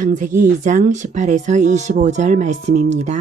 창세기 2장 18에서 25절 말씀입니다.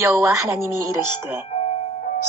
여호와 하나님이 이르시되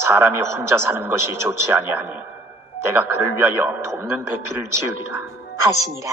사람이 혼자 사는 것이 좋지 아니하니 내가 그를 위하여 돕는 배필을 지으리라 하시니라.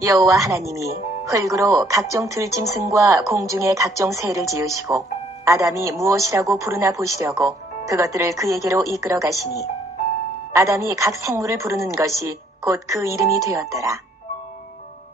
여호와 하나님이 흙으로 각종 들짐승과 공중의 각종 새를 지으시고 아담이 무엇이라고 부르나 보시려고 그것들을 그에게로 이끌어 가시니 아담이 각 생물을 부르는 것이 곧 그 이름이 되었더라.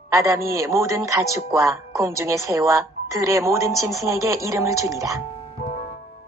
아담이 모든 가축과 공중의 새와 들의 모든 짐승에게 이름을 주니라.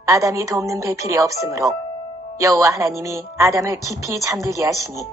아담이 돕는 배필이 없으므로 여호와 하나님이 아담을 깊이 잠들게 하시니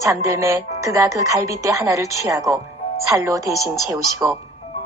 잠들매 그가 그 갈빗대 하나를 취하고 살로 대신 채우시고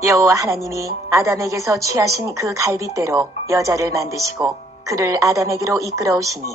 여호와 하나님이 아담에게서 취하신 그 갈빗대로 여자를 만드시고 그를 아담에게로 이끌어오시니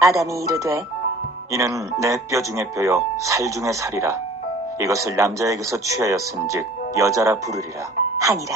아담이 이르되 이는 내 뼈 중에 뼈요 살 중에 살이라. 이것을 남자에게서 취하였은즉 여자라 부르리라 하니라.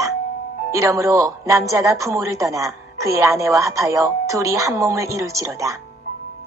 이러므로 남자가 부모를 떠나 그의 아내와 합하여 둘이 한 몸을 이룰지로다.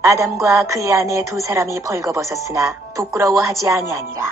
아담과 그의 아내 두 사람이 벌거벗었으나 부끄러워하지 아니하니라.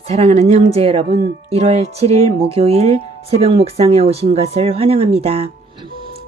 사랑하는 형제 여러분, 1월 7일 목요일 새벽 묵상에 오신 것을 환영합니다.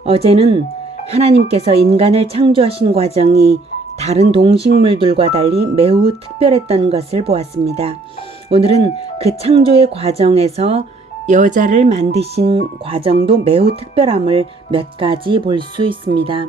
어제는 하나님께서 인간을 창조하신 과정이 다른 동식물들과 달리 매우 특별했던 것을 보았습니다. 오늘은 그 창조의 과정에서 여자를 만드신 과정도 매우 특별함을 몇 가지 볼 수 있습니다.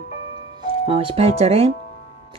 18절에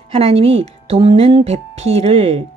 하나님이 돕는 배필을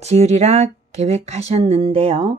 지으리라 계획하셨는데요.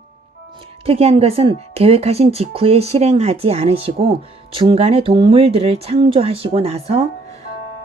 특이한 것은 계획하신 직후에 실행하지 않으시고 중간에 동물들을 창조하시고 나서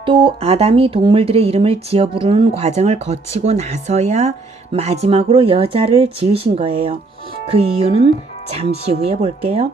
또 아담이 동물들의 이름을 지어 부르는 과정을 거치고 나서야 마지막으로 여자를 지으신 거예요. 그 이유는 잠시 후에 볼게요.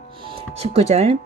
19절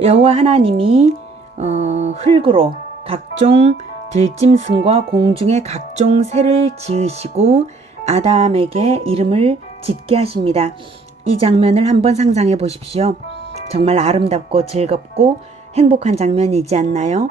여호와 하나님이 흙으로 각종 들짐승과 공중의 각종 새를 지으시고 아담에게 이름을 짓게 하십니다. 이 장면을 한번 상상해 보십시오. 정말 아름답고 즐겁고 행복한 장면이지 않나요?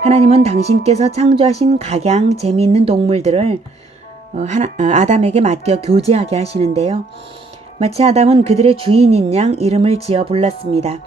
하나님은 당신께서 창조하신 각양 재미있는 동물들을 아담에게 맡겨 교제하게 하시는데요. 마치 아담은 그들의 주인인 양 이름을 지어 불렀습니다.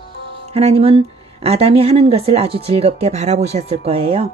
하나님은 아담이 하는 것을 아주 즐겁게 바라보셨을 거예요.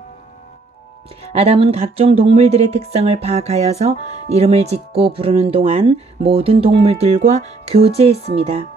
아담은 각종 동물들의 특성을 파악하여서 이름을 짓고 부르는 동안 모든 동물들과 교제했습니다.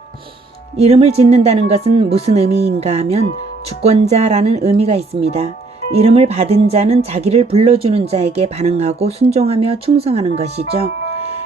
이름을 짓는다는 것은 무슨 의미인가 하면 주권자라는 의미가 있습니다. 이름을 받은 자는 자기를 불러주는 자에게 반응하고 순종하며 충성하는 것이죠.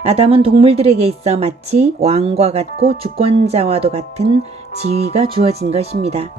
아담은 동물들에게 있어 마치 왕과 같고 주권자와도 같은 지위가 주어진 것입니다.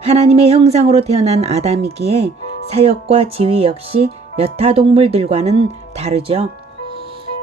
하나님의 형상으로 태어난 아담이기에 사역과 지위 역시 여타 동물들과는 다르죠.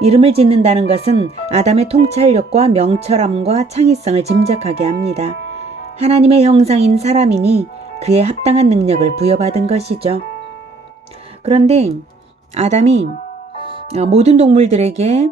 이름을 짓는다는 것은 아담의 통찰력과 명철함과 창의성을 짐작하게 합니다. 하나님의 형상인 사람이니 그에 합당한 능력을 부여받은 것이죠. 그런데 아담이 모든 동물들에게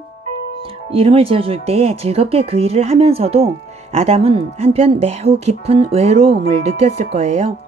이름을 지어줄 때에 즐겁게 그 일을 하면서도 아담은 한편 매우 깊은 외로움을 느꼈을 거예요.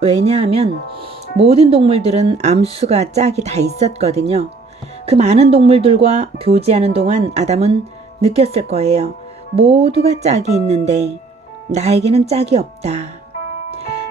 왜냐하면 모든 동물들은 암수가 짝이 다 있었거든요. 그 많은 동물들과 교제하는 동안 아담은 느꼈을 거예요. 모두가 짝이 있는데 나에게는 짝이 없다.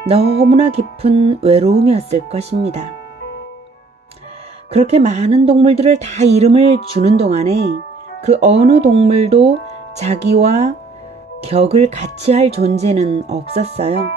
너무나 깊은 외로움이었을 것입니다. 그렇게 많은 동물들을 다 이름을 주는 동안에 그 어느 동물도 자기와 격을 같이 할 존재는 없었어요.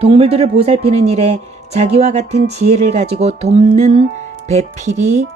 동물들을 보살피는 일에 자기와 같은 지혜를 가지고 돕는 배필이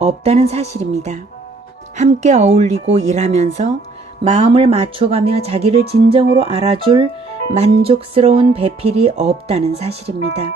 없다는 사실입니다. 함께 어울리고 일하면서 마음을 맞춰가며 자기를 진정으로 알아줄 만족스러운 배필이 없다는 사실입니다.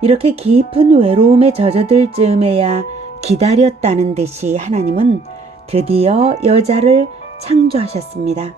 이렇게 깊은 외로움에 젖어들 즈음에야 기다렸다는 듯이 하나님은 드디어 여자를 창조하셨습니다.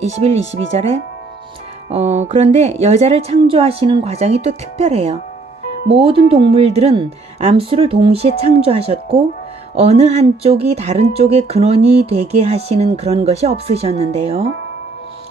21, 22절에 그런데 여자를 창조하시는 과정이 또 특별해요. 모든 동물들은 암수를 동시에 창조하셨고 어느 한쪽이 다른 쪽의 근원이 되게 하시는 그런 것이 없으셨는데요.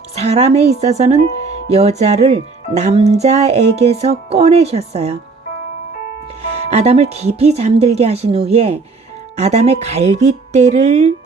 사람에 있어서는 여자를 남자에게서 꺼내셨어요. 아담을 깊이 잠들게 하신 후에 아담의 갈빗대를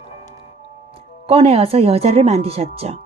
꺼내어서 여자를 만드셨죠.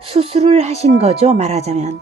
수술을 하신 거죠, 말하자면.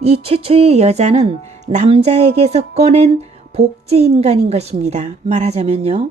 이 최초의 여자는 남자에게서 꺼낸 복제 인간인 것입니다. 말하자면요.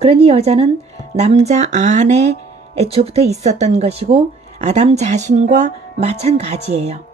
그러니 여자는 남자 안에 애초부터 있었던 것이고 아담 자신과 마찬가지예요.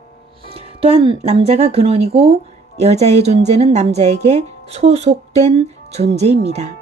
또한 남자가 근원이고 여자의 존재는 남자에게 소속된 존재입니다.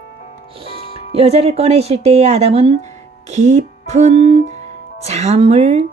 여자를 꺼내실 때의 아담은 깊은 잠을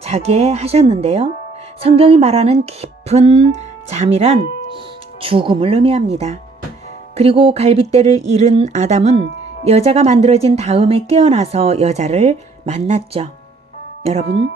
자게 하셨는데요. 성경이 말하는 깊은 잠이란 죽음을 의미합니다. 그리고 갈빗대를 잃은 아담은 여자가 만들어진 다음에 깨어나서 여자를 만났죠. 여러분,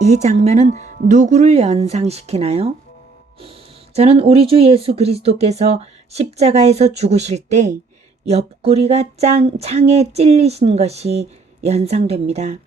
이 장면은 누구를 연상시키나요? 저는 우리 주 예수 그리스도께서 십자가에서 죽으실 때 옆구리가 창에 찔리신 것이 연상됩니다.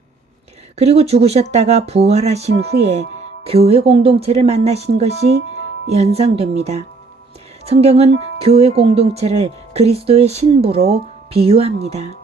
그리고 죽으셨다가 부활하신 후에 교회 공동체를 만나신 것이 연상됩니다. 성경은 교회 공동체를 그리스도의 신부로 비유합니다.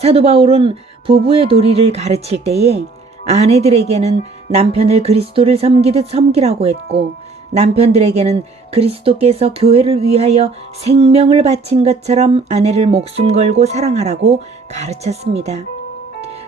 사도 바울은 부부의 도리를 가르칠 때에 아내들에게는 남편을 그리스도를 섬기듯 섬기라고 했고 남편들에게는 그리스도께서 교회를 위하여 생명을 바친 것처럼 아내를 목숨 걸고 사랑하라고 가르쳤습니다.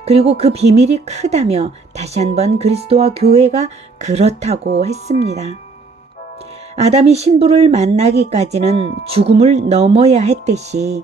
그리고 그 비밀이 크다며 다시 한번 그리스도와 교회가 그렇다고 했습니다. 아담이 신부를 만나기까지는 죽음을 넘어야 했듯이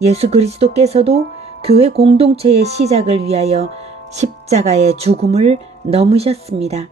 예수 그리스도께서도 교회 공동체의 시작을 위하여 십자가의 죽음을 넘으셨습니다.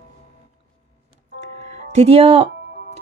드디어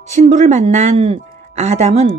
신부를 만난 아담은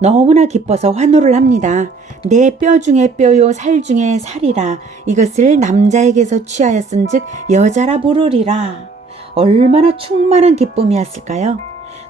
너무나 기뻐서 환호를 합니다. 내 뼈 중에 뼈요 살 중에 살이라. 이것을 남자에게서 취하였은즉 여자라 부르리라. 얼마나 충만한 기쁨이었을까요?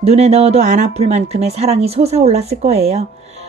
눈에 넣어도 안 아플 만큼의 사랑이 솟아올랐을 거예요.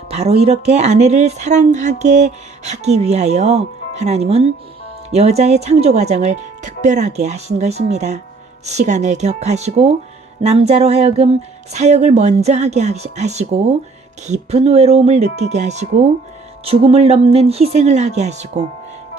바로 이렇게 아내를 사랑하게 하기 위하여 하나님은 여자의 창조 과정을 특별하게 하신 것입니다. 시간을 격하시고 남자로 하여금 사역을 먼저 하게 하시고 깊은 외로움을 느끼게 하시고 죽음을 넘는 희생을 하게 하시고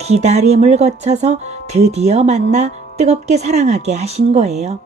기다림을 거쳐서 드디어 만나 뜨겁게 사랑하게 하신 거예요.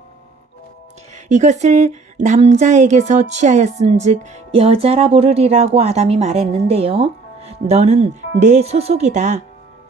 이것을 남자에게서 취하였은즉 여자라 부르리라고 아담이 말했는데요. 너는 내 소속이다.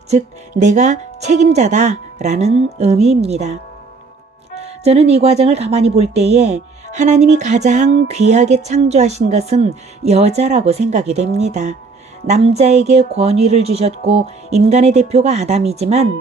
즉 내가 책임자다 라는 의미입니다. 저는 이 과정을 가만히 볼 때에 하나님이 가장 귀하게 창조하신 것은 여자라고 생각이 됩니다. 남자에게 권위를 주셨고 인간의 대표가 아담이지만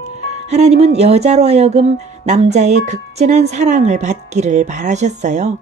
하나님은 여자로 하여금 남자의 극진한 사랑을 받기를 바라셨어요.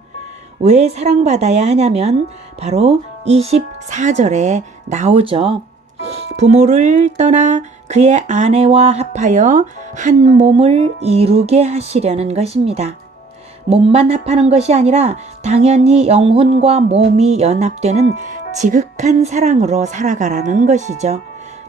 왜 사랑받아야 하냐면 바로 24절에 나오죠. 부모를 떠나 그의 아내와 합하여 한 몸을 이루게 하시려는 것입니다. 몸만 합하는 것이 아니라 당연히 영혼과 몸이 연합되는 지극한 사랑으로 살아가라는 것이죠.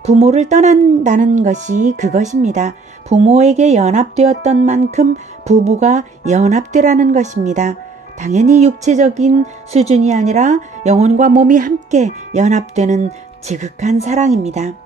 부모를 떠난다는 것이 그것입니다. 부모에게 연합되었던 만큼 부부가 연합되라는 것입니다. 당연히 육체적인 수준이 아니라 영혼과 몸이 함께 연합되는 지극한 사랑입니다.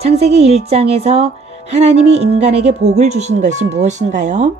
창세기 1장에서 하나님이 인간에게 복을 주신 것이 무엇인가요?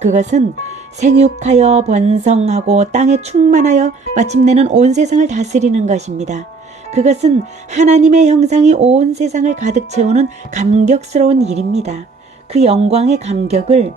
그것은 생육하여 번성하고 땅에 충만하여 마침내는 온 세상을 다스리는 것입니다. 그것은 하나님의 형상이 온 세상을 가득 채우는 감격스러운 일입니다. 그 영광의 감격을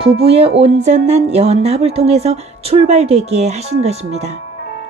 부부의 온전한 연합을 통해서 출발되게 하신 것입니다.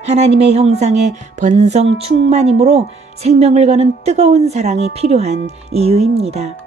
하나님의 형상의 번성 충만이므로 생명을 거는 뜨거운 사랑이 필요한 이유입니다.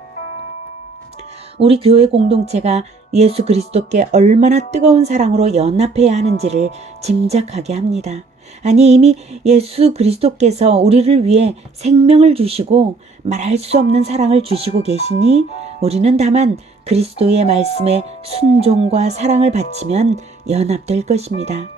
우리 교회 공동체가 예수 그리스도께 얼마나 뜨거운 사랑으로 연합해야 하는지를 짐작하게 합니다. 아니 이미 예수 그리스도께서 우리를 위해 생명을 주시고 말할 수 없는 사랑을 주시고 계시니 우리는 다만 그리스도의 말씀에 순종과 사랑을 바치면 연합될 것입니다.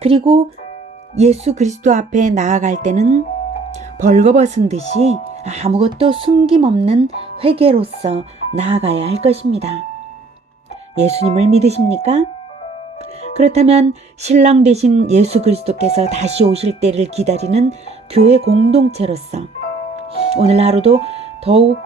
그리고 예수 그리스도 앞에 나아갈 때는 벌거벗은 듯이 아무것도 숨김없는 회개로서 나아가야 할 것입니다. 예수님을 믿으십니까? 그렇다면 신랑 되신 예수 그리스도께서 다시 오실 때를 기다리는 교회 공동체로서 오늘 하루도 더욱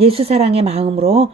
예수 사랑의 마음으로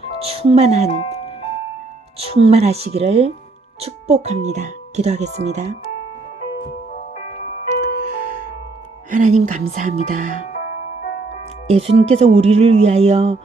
충만하시기를 축복합니다. 기도하겠습니다. 하나님 감사합니다. 예수님께서 우리를 위하여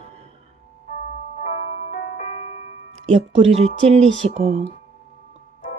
옆구리를 찔리시고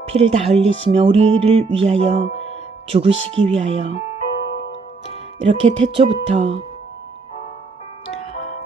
피를 다 흘리시며 우리를 위하여 죽으시기 위하여 이렇게 태초부터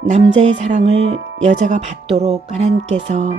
남자의 사랑을 여자가 받도록 하나님께서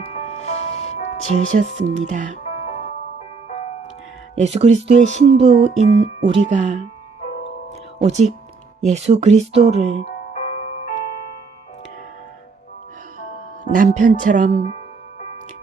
지으셨습니다. 예수 그리스도의 신부인 우리가 오직 예수 그리스도를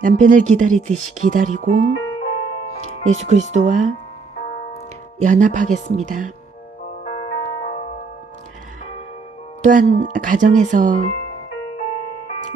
남편을 기다리듯이 기다리고 예수 그리스도와 연합하겠습니다. 또한 가정에서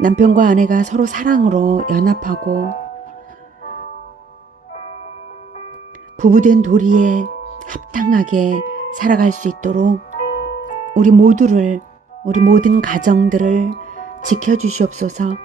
남편과 아내가 서로 사랑으로 연합하고 부부된 도리에 합당하게 살아갈 수 있도록 우리 모든 가정들을 지켜주시옵소서.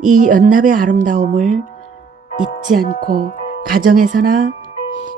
이 연합의 아름다움을 잊지 않고 가정에서나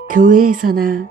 교회에서나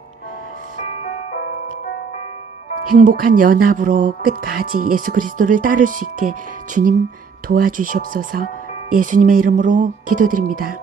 행복한 연합으로 끝까지 예수 그리스도를 따를 수 있게 주님 도와주시옵소서. 예수님의 이름으로 기도드립니다.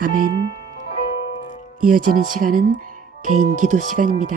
아멘. 이어지는 시간은 개인 기도 시간입니다.